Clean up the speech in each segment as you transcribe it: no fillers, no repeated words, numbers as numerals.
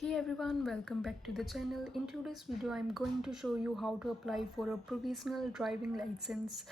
Hey everyone, welcome back to the channel. In today's video, I'm going to show you how to apply for a provisional driving license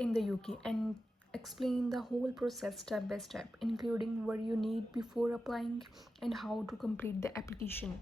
in the UK and explain the whole process step by step, including what you need before applying and how to complete the application.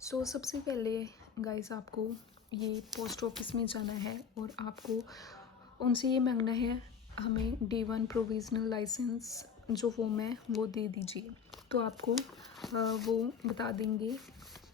So सबसे पहले guys आपको ये post office में जाना है और आपको उनसे ये मांगना है हमें D1 प्रोविज़नल लाइसेंस जो फॉर्म है वो दे दीजिए। तो आपको वो बता देंगे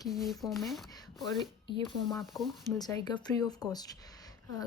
कि ये फॉर्म है और ये फॉर्म आपको मिल जाएगा फ्री ऑफ कॉस्ट।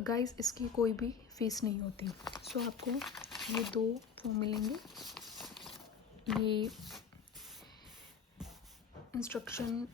गाइस इसकी कोई भी फ़ीस नहीं होती। सो आपको ये दो फॉर्म मिलेंगे। ये इंस्ट्रक्शन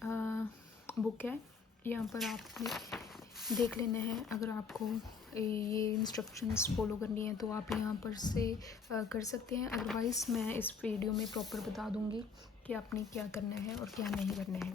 बुक है, यहाँ पर आपने देख लेना है। अगर आपको ये इंस्ट्रक्शंस फॉलो करनी है तो आप यहाँ पर से कर सकते हैं। अदरवाइज़ मैं इस वीडियो में प्रॉपर बता दूँगी कि आपने क्या करना है और क्या नहीं करना है।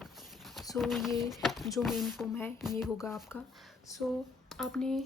सो ये जो मेन फॉर्म है ये होगा आपका। सो आपने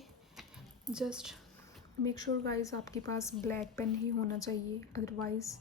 जस्ट मेक श्योर गाइस आपके पास ब्लैक पेन ही होना चाहिए। अदरवाइज़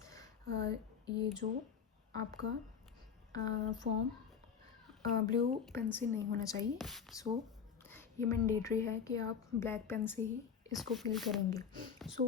ये जो आपका फॉर्म ब्लू पेन से नहीं होना चाहिए। सो ये मैंडेटरी है कि आप ब्लैक पेन से ही इसको फिल करेंगे। सो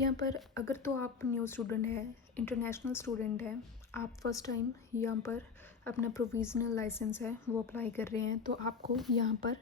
यहाँ पर अगर तो आप न्यू स्टूडेंट है, इंटरनेशनल स्टूडेंट है, आप फर्स्ट टाइम यहाँ पर अपना प्रोविज़नल लाइसेंस है वो अप्लाई कर रहे हैं, तो आपको यहाँ पर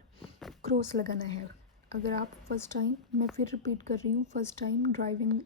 क्रॉस लगाना है। अगर आप फर्स्ट टाइम, मैं फिर रिपीट कर रही हूँ, फर्स्ट टाइम ड्राइविंग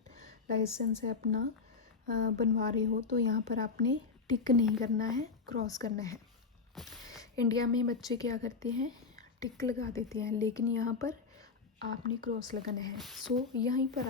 लाइसेंस है अपना बनवा रहे हो तो यहाँ पर आपने टिक नहीं करना है, क्रॉस करना है। इंडिया में बच्चे क्या करते हैं, टिक लगा देते हैं, लेकिन यहाँ पर आपने क्रॉस लगाना है। सो यहीं पर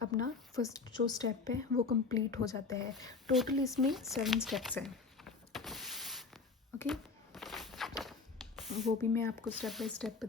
अपना फर्स्ट जो स्टेप है वो कंप्लीट हो जाता है। टोटल इसमें 7 स्टेप्स हैं। ओके, वो भी मैं आपको स्टेप बाय स्टेप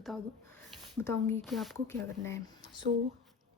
बताऊँगी कि आपको क्या करना है। सो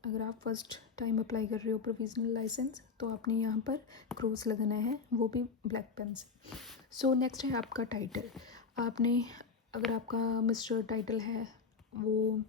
अगर आप फर्स्ट टाइम अप्लाई कर रहे हो प्रोविज़नल लाइसेंस तो आपने यहाँ पर क्रॉस लगाना है, वो भी ब्लैक पेन से। सो नेक्स्ट है आपका टाइटल। आपने अगर आपका मिस्टर टाइटल है वो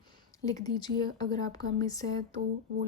लिख दीजिए, अगर आपका मिस है तो वो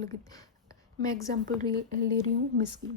मैं एग्जांपल ले रही हूँ मिस की।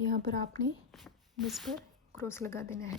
यहाँ पर आपने मिस पर क्रॉस लगा देना है।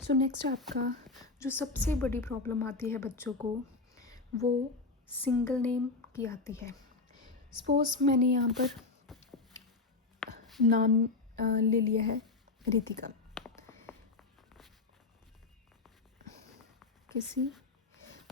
सो नेक्स्ट आपका जो सबसे बड़ी प्रॉब्लम आती है बच्चों को वो सिंगल नेम की आती है। सपोज मैंने यहाँ पर नाम ले लिया है रितिका,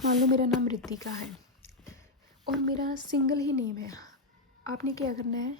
मान लो मेरा नाम रितिका है और मेरा सिंगल ही नेम है। आपने क्या करना है,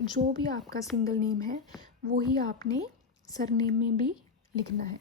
जो भी आपका सिंगल नेम है वो ही आपने सरनेम में भी लिखना है।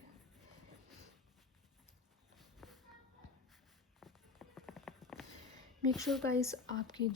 मेक श्योर गाइस आपके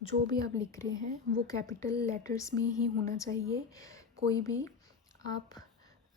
जो भी आप लिख रहे हैं वो कैपिटल लेटर्स में ही होना चाहिए। कोई भी आप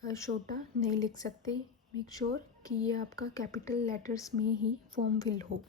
छोटा नहीं लिख सकते। मेक श्योर कि ये आपका कैपिटल लेटर्स में ही फॉर्म फिल हो।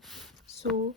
सो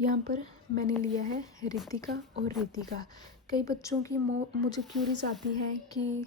यहाँ पर मैंने लिया है रितिका और रितिका। कई बच्चों की मुझे क्यूरीज आती है कि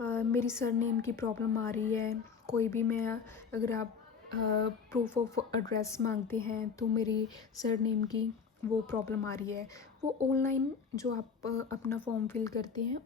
मेरी सरनेम की प्रॉब्लम आ रही है। कोई भी मैं अगर आप प्रूफ ऑफ एड्रेस मांगते हैं तो मेरी सरनेम की वो प्रॉब्लम आ रही है। वो ऑनलाइन जो आप अपना फॉर्म फिल करते हैं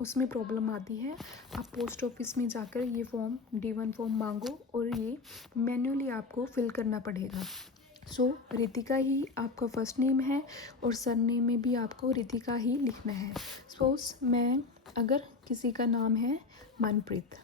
उसमें प्रॉब्लम आती है। आप पोस्ट ऑफिस में जाकर ये फॉर्म D1 फॉर्म मांगो और ये मैन्युअली आपको फिल करना पड़ेगा। सो रितिका ही आपका फर्स्ट नेम है और सरनेम में भी आपको रितिका ही लिखना है। सपोज मैं अगर किसी का नाम है मनप्रीत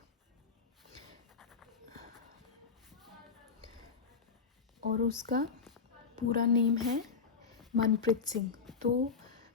और उसका पूरा नेम है मनप्रीत सिंह, तो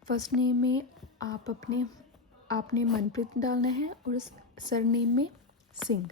फर्स्ट नेम में आपने मनप्रीत डालना है और सरनेम में सिंह।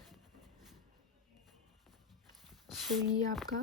सो ये आपका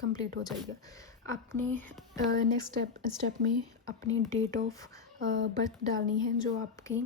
कंप्लीट हो जाएगा। आपने नेक्स्ट स्टेप में अपनी डेट ऑफ बर्थ डालनी है जो आपकी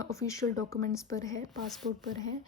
ऑफिशियल डॉक्यूमेंट्स पर है, पासपोर्ट पर है।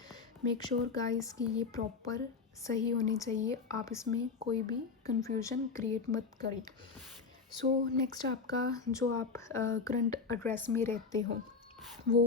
मेक श्योर गाइस कि ये प्रॉपर सही होनी चाहिए, आप इसमें कोई भी कंफ्यूजन क्रिएट मत करें। सो नेक्स्ट आपका जो आप करंट एड्रेस में रहते हो वो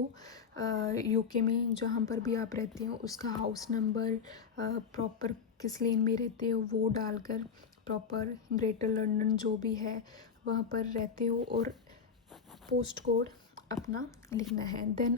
यूके में जहाँ पर भी आप रहते हो उसका हाउस नंबर, प्रॉपर किस लेन में रहते हो वो डालकर प्रॉपर ग्रेटर लंदन जो भी है वहाँ पर रहते हो और पोस्ट कोड अपना लिखना है। देन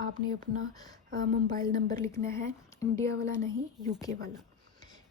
आपने अपना मोबाइल नंबर लिखना है, इंडिया वाला नहीं, यूके वाला।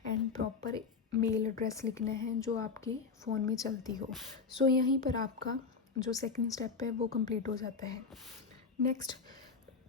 एंड प्रॉपर मेल एड्रेस लिखना है जो आपकी फ़ोन में चलती हो। सो यहीं पर आपका जो सेकंड स्टेप है वो कंप्लीट हो जाता है। नेक्स्ट,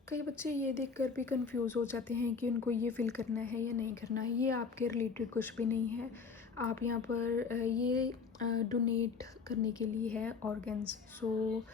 कई बच्चे ये देखकर भी कंफ्यूज हो जाते हैं कि उनको ये फिल करना है या नहीं करना है। ये आपके रिलेटेड कुछ भी नहीं है। आप यहाँ पर ये डोनेट करने के लिए है ऑर्गन्स। सो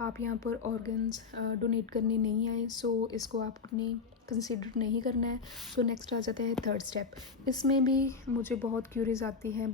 आप यहाँ पर ऑर्गन्स डोनेट करने नहीं आए, सो इसको आपने कंसिडर नहीं करना है। सो नेक्स्ट आ जाता है थर्ड स्टेप। इसमें भी मुझे बहुत क्यूरीज आती हैं,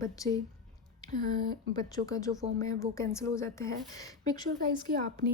बच्चों का जो फॉर्म है वो कैंसिल हो जाता है। मेक श्योर गाइस कि आपने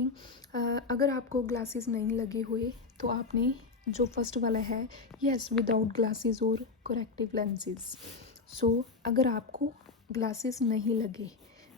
अगर आपको ग्लासेस नहीं लगे हुए तो आपने जो फर्स्ट वाला है, यस विदाउट ग्लासेस और करेक्टिव लेंसेज। सो अगर आपको ग्लासेस नहीं लगे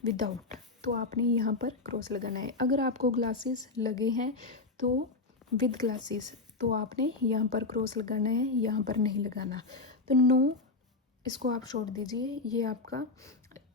विदाउट, तो आपने यहाँ पर क्रॉस लगाना है। अगर आपको ग्लासेस लगे हैं तो विद ग्लासेस, तो आपने यहाँ पर क्रॉस लगाना है, यहाँ पर नहीं लगाना। तो नो, इसको आप छोड़ दीजिए, ये आपका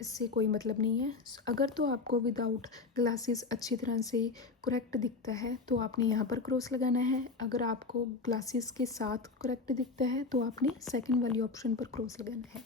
इससे कोई मतलब नहीं है। अगर तो आपको विदाउट ग्लासेस अच्छी तरह से करेक्ट दिखता है तो आपने यहाँ पर क्रॉस लगाना है। अगर आपको ग्लासेस के साथ करेक्ट दिखता है तो आपने सेकंड वाली ऑप्शन पर क्रॉस लगाना है।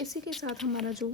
इसी के साथ हमारा जो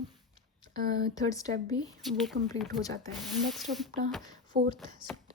थर्ड स्टेप भी वो कंप्लीट हो जाता है। नेक्स्ट अपना फोर्थ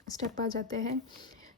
स्टेप आ जाता है।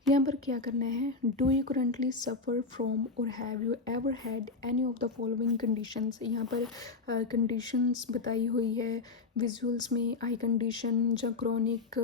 यहाँ पर क्या करना है, do you currently suffer from or have you ever had any of the following conditions. यहाँ पर कंडीशंस बताई हुई है विजुअल्स में, आई कंडीशन या क्रॉनिक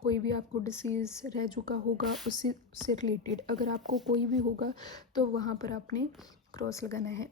कोई भी आपको डिसीज़ रह चुका होगा उससे रिलेटेड। अगर आपको कोई भी होगा तो वहाँ पर आपने क्रॉस लगाना है।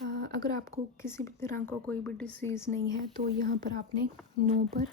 अगर आपको किसी भी तरह का कोई भी डिसीज़ नहीं है तो यहाँ पर आपने नो पर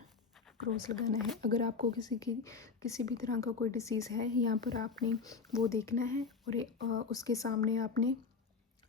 क्रॉस लगाना है। अगर आपको किसी भी तरह का कोई डिसीज़ है, यहाँ पर आपने वो देखना है और उसके सामने आपने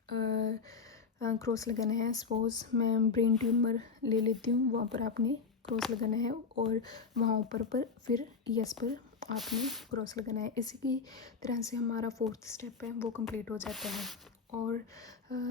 क्रॉस लगाना है। सपोज़ मैं ब्रेन ट्यूमर ले लेती हूँ, वहाँ पर आपने क्रॉस लगाना है और वहाँ ऊपर पर फिर यस पर आपने क्रॉस लगाना है। इसी की तरह से हमारा फोर्थ स्टेप है वो कंप्लीट हो जाता है। और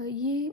ये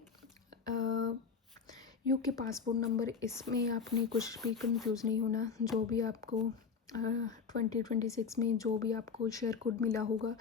यूके पासपोर्ट नंबर, इसमें आपने कुछ भी कंफ्यूज नहीं होना। जो भी आपको 2026 में जो भी आपको शेयर कोड मिला होगा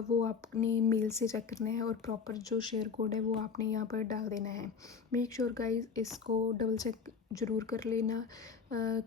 वो आपने मेल से चेक करना है और प्रॉपर जो शेयर कोड है वो आपने यहाँ पर डाल देना है। मेक श्योर गाइस इसको डबल चेक ज़रूर कर लेना।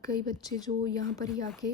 कई बच्चे जो यहाँ पर ही आके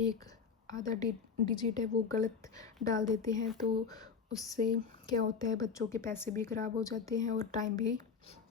एक आधा डिजिट है वो गलत डाल देते हैं, तो उससे क्या होता है, बच्चों के पैसे भी ख़राब हो जाते हैं और टाइम भी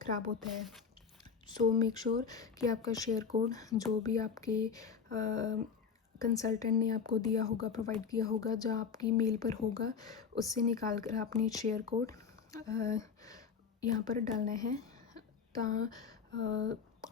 ख़राब होता है। सो मेक श्योर कि आपका शेयर कोड जो भी आपके कंसल्टेंट ने आपको दिया होगा, प्रोवाइड किया होगा, जो आपकी मेल पर होगा, उससे निकाल कर आपने शेयर कोड यहाँ पर डालना है,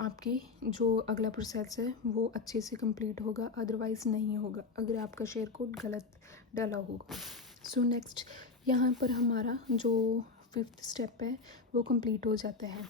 आपकी जो अगला प्रोसेस है वो अच्छे से कंप्लीट होगा। अदरवाइज़ नहीं होगा अगर आपका शेयर कोड गलत डाला होगा। सो नेक्स्ट यहाँ पर हमारा जो फिफ्थ स्टेप है वो कंप्लीट हो जाता है।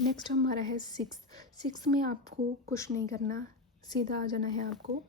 नेक्स्ट हमारा है सिक्स में आपको कुछ नहीं करना, सीधा आ जाना है आपको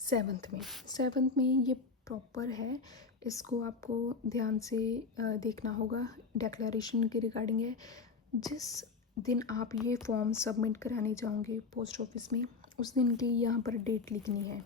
सेवन्थ में ये प्रॉपर है, इसको आपको ध्यान से देखना होगा। डिक्लेरेशन के रिगार्डिंग है। जिस दिन आप ये फॉर्म सबमिट कराने जाओगे पोस्ट ऑफिस में, उस दिन की यहाँ पर डेट लिखनी है।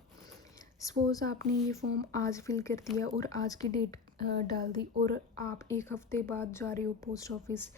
सपोज़ आपने ये फॉर्म आज फिल कर दिया और आज की डेट डाल दी और आप एक हफ़्ते बाद जा रहे हो पोस्ट ऑफिस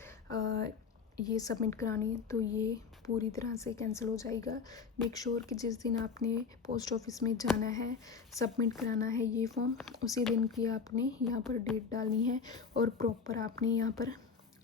ये सबमिट करानी, तो ये पूरी तरह से कैंसिल हो जाएगा। मेक श्योर कि जिस दिन आपने पोस्ट ऑफिस में जाना है, सबमिट कराना है ये फॉर्म, उसी दिन की आपने यहाँ पर डेट डालनी है और प्रॉपर आपने यहाँ पर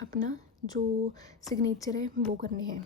अपना जो सिग्नेचर है वो करने हैं।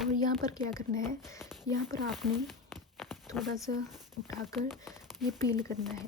और यहाँ पर क्या करना है, यहाँ पर आपने थोड़ा सा उठाकर ये पील करना है,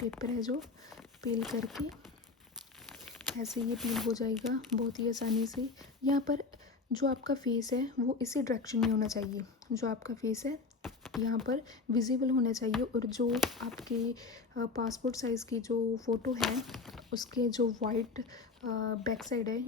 पेपर है जो पील करके ऐसे ये पील हो जाएगा बहुत ही आसानी से। यहाँ पर जो आपका फेस है वो इसी डायरेक्शन में होना चाहिए, जो आपका फेस है यहाँ पर विजिबल होना चाहिए और जो आपके पासपोर्ट साइज़ की जो फ़ोटो है उसके जो वाइट बैक साइड है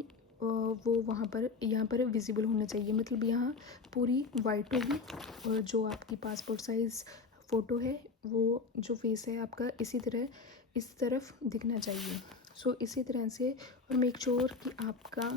वो वहाँ पर यहाँ पर विजिबल होना चाहिए। मतलब यहाँ पूरी वाइट होगी और जो आपकी पासपोर्ट साइज़ फ़ोटो है वो जो फेस है आपका इसी तरह इस तरफ दिखना चाहिए। सो इसी तरह से, और मेक श्योर कि आपका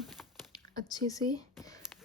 अच्छे से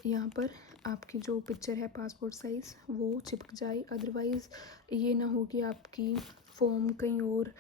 यहाँ पर आपकी जो पिक्चर है पासपोर्ट साइज़ वो चिपक जाए। अदरवाइज़ ये ना हो कि आपकी फॉर्म कहीं और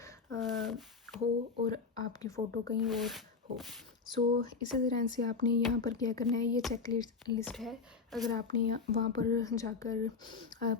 हो और आपकी फ़ोटो कहीं और हो। सो इसी तरह से आपने यहाँ पर क्या करना है, ये चेक लिस्ट है। अगर आपने वहाँ पर जाकर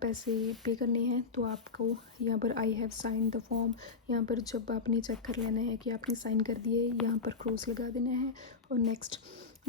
पैसे पे करने हैं तो आपको यहाँ पर I have sign the form, यहाँ पर जब आपने चेक कर लेना है कि आपने साइन कर दिए, यहाँ पर क्रॉस लगा देना है। और नेक्स्ट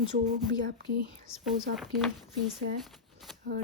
जो भी आपकी सपोज़ आपकी फ़ीस है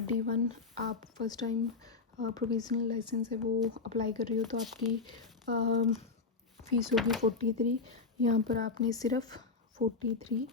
D1, आप फर्स्ट टाइम प्रोविज़नल लाइसेंस है वो अप्लाई कर रही हो तो आपकी फ़ीस होगी 43। यहाँ पर आपने सिर्फ 43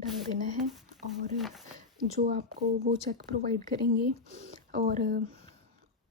डाल देना है। और जो आपको वो चेक प्रोवाइड करेंगे और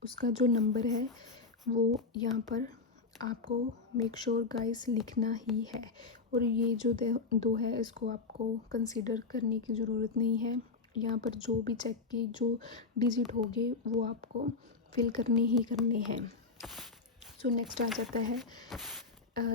उसका जो नंबर है वो यहाँ पर आपको मेक श्योर गाइस लिखना ही है। और ये जो दो है इसको आपको कंसीडर करने की ज़रूरत नहीं है। यहाँ पर जो भी चेक की जो डिजिट होंगे वो आपको फिल करने ही करने हैं। सो नेक्स्ट आ जाता है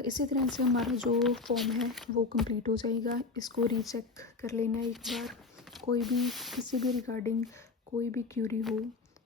इसी तरह से हमारा जो फॉर्म है वो कंप्लीट हो जाएगा। इसको रीचेक कर लेना एक बार। कोई भी किसी भी रिगार्डिंग कोई भी क्यूरी हो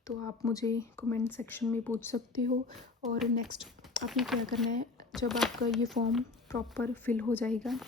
तो आप मुझे कमेंट सेक्शन में पूछ सकते हो। और नेक्स्ट आपने क्या करना है, जब आपका ये फॉर्म प्रॉपर फिल हो जाएगा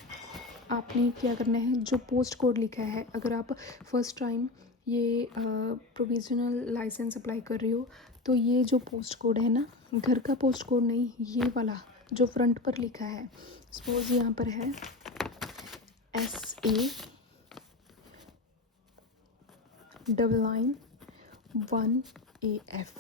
आपने क्या करना है, जो पोस्ट कोड लिखा है, अगर आप फर्स्ट टाइम ये प्रोविज़नल लाइसेंस अप्लाई कर रही हो तो ये जो पोस्ट कोड है ना, घर का पोस्ट कोड नहीं, ये वाला जो फ्रंट पर लिखा है, सपोज यहाँ पर है SA double line 1AF।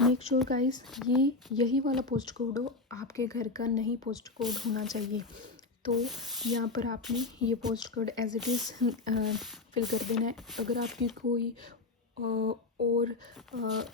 Make sure guys ये यही वाला पोस्ट कोड हो, आपके घर का नहीं पोस्ट कोड होना चाहिए। तो यहाँ पर आपने ये post code as it is fill कर देना है। अगर आपकी कोई और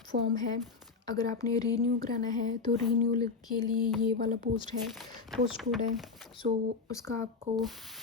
फॉर्म है, अगर आपने रीन्यू कराना है तो रीन्यू के लिए ये वाला पोस्ट कोड है। सो उसका आपको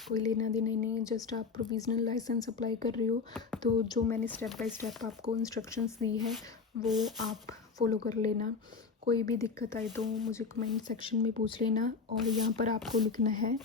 कोई लेना देना नहीं है। जस्ट आप प्रोविज़नल लाइसेंस अप्लाई कर रहे हो तो जो मैंने स्टेप बाय स्टेप आपको इंस्ट्रक्शंस दी है वो आप फॉलो कर लेना। कोई भी दिक्कत आए तो मुझे कमेंट सेक्शन में पूछ लेना। और यहाँ पर आपको लिखना है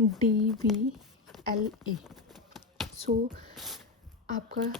DVLA। सो आपका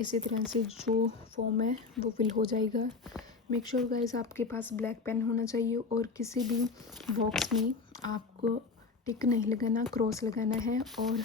इसी तरह से जो फॉर्म है वो फिल हो जाएगा। मेक श्योर गाइस आपके पास ब्लैक पेन होना चाहिए और किसी भी बॉक्स में आपको टिक नहीं लगाना, क्रॉस लगाना है। और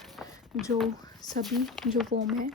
जो सभी जो फॉर्म है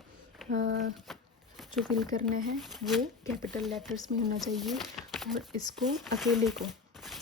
जो फिल करना है वो कैपिटल लेटर्स में होना चाहिए। और इसको अकेले को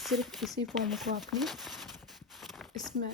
सिर्फ इसी फॉर्म को आपने इसमें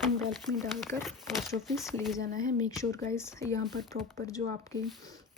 एनवेल्प में डालकर पोस्ट ऑफिस ले जाना है। मेक श्योर गाइस यहाँ पर प्रॉपर जो आपके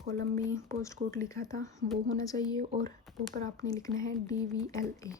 कॉलम में पोस्ट कोड लिखा था वो होना चाहिए और ऊपर आपने लिखना है DVLA।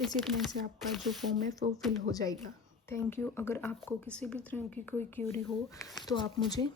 इसी तरह से आपका जो फॉर्म है वो फिल हो जाएगा। Thank you. अगर आपको किसी भी तरह की कोई क्यूरी हो तो आप मुझे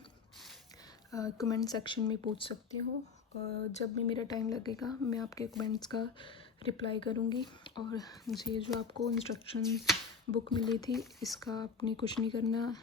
कमेंट सेक्शन में पूछ सकते हो। जब भी मेरा टाइम लगेगा मैं आपके कमेंट्स का रिप्लाई करूँगी। और मुझे जो आपको इंस्ट्रक्शन बुक मिली थी इसका आपने कुछ नहीं करना,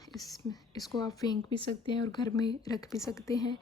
इसको आप फेंक भी सकते हैं और घर में रख भी सकते हैं।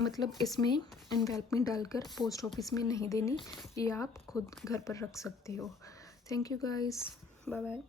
मतलब इसमें एनवेल्प में डालकर पोस्ट ऑफिस में नहीं देनी, ये आप खुद घर पर रख सकते हो। Thank you guys, bye bye.